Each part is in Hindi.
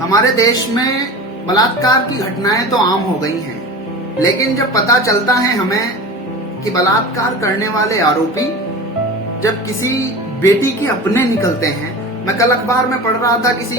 हमारे देश में बलात्कार की घटनाएं तो आम हो गई हैं, लेकिन जब पता चलता है हमें कि बलात्कार करने वाले आरोपी जब किसी बेटी के अपने निकलते हैं। मैं कल अखबार में पढ़ रहा था, किसी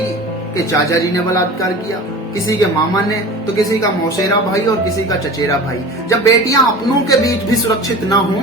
के चाचा जी ने बलात्कार किया, किसी के मामा ने, तो किसी का मौसेरा भाई और किसी का चचेरा भाई। जब बेटियां अपनों के बीच भी सुरक्षित ना हो,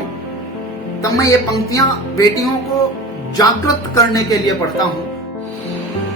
तब मैं ये पंक्तियां बेटियों को जागृत करने के लिए पढ़ता हूं।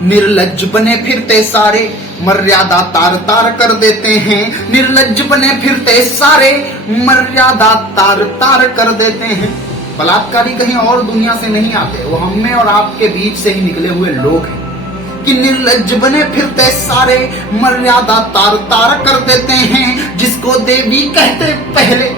निर्लज्ज बने फिरते सारे मर्यादा तार तार कर देते हैं। निर्लज्ज बने फिरते सारे मर्यादा तार तार कर देते हैं। बलात्कारी कहीं और दुनिया से नहीं आते, वो हम में और आपके बीच से ही निकले हुए लोग हैं। कि निर्लज्ज बने फिरते सारे मर्यादा तार तार कर देते हैं। जिसको देवी कहते पहले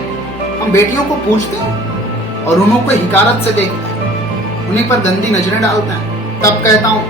हम बेटियों को पूछते हैं और उन्हों को हिकारत से देखते हैं, उन्हीं पर गंदी नजरें डालते हैं। तब कहता हूं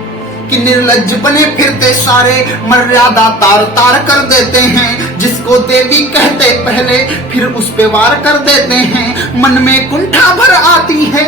कि निर्लज्ज बने फिरते सारे मर्यादा तार तार कर देते हैं। जिसको देवी कहते पहले फिर उस पे वार कर देते हैं। मन में कुंठा भर आती है,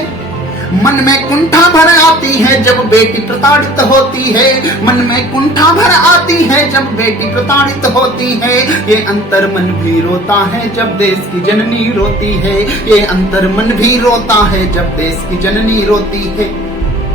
मन में कुंठा भर आती है जब बेटी प्रताड़ित होती है। मन में कुंठा भर आती है जब बेटी प्रताड़ित होती है। ये अंतर मन भी रोता है जब देश की जननी रोती है। ये अंतर मन भी रोता है जब देश की जननी रोती है।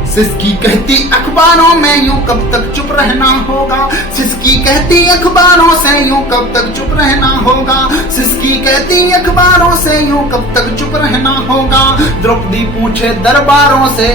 सिसकी कहती अखबारों में यूं कब तक चुप रहना होगा। सिसकी कहती अखबारों से यूं कब तक चुप रहना होगा। सिसकी कहती अखबारों से यूं कब तक चुप रहना होगा। द्रौपदी पूछे दरबारों से,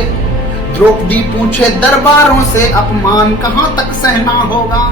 द्रौपदी पूछे दरबारों से अपमान कहां तक सहना होगा।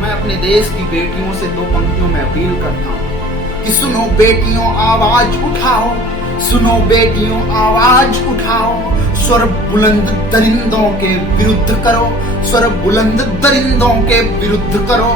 मैं अपने देश की बेटियों से दो पंक्तियों में अपील करता हूं कि सुनो बेटियों आवाज उठाओ, सुनो बेटियों आवाज उठाओ। स्वर बुलंद दरिंदों के विरुद्ध करो, स्वर बुलंद दरिंदों के विरुद्ध करो।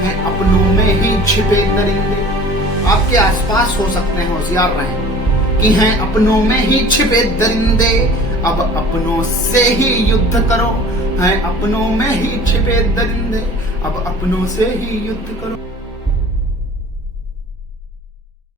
हैं अपनों में ही छिपे दरिंदे। आपके आसपास हो सकते हैं, होशियार रहें कि हैं अपनों में ही छिपे दरिंदे। अब अपनों से ही युद्ध करो, हैं अपनों में ही छिपे दरिंदे। अब अपनों से ही युद्ध करो।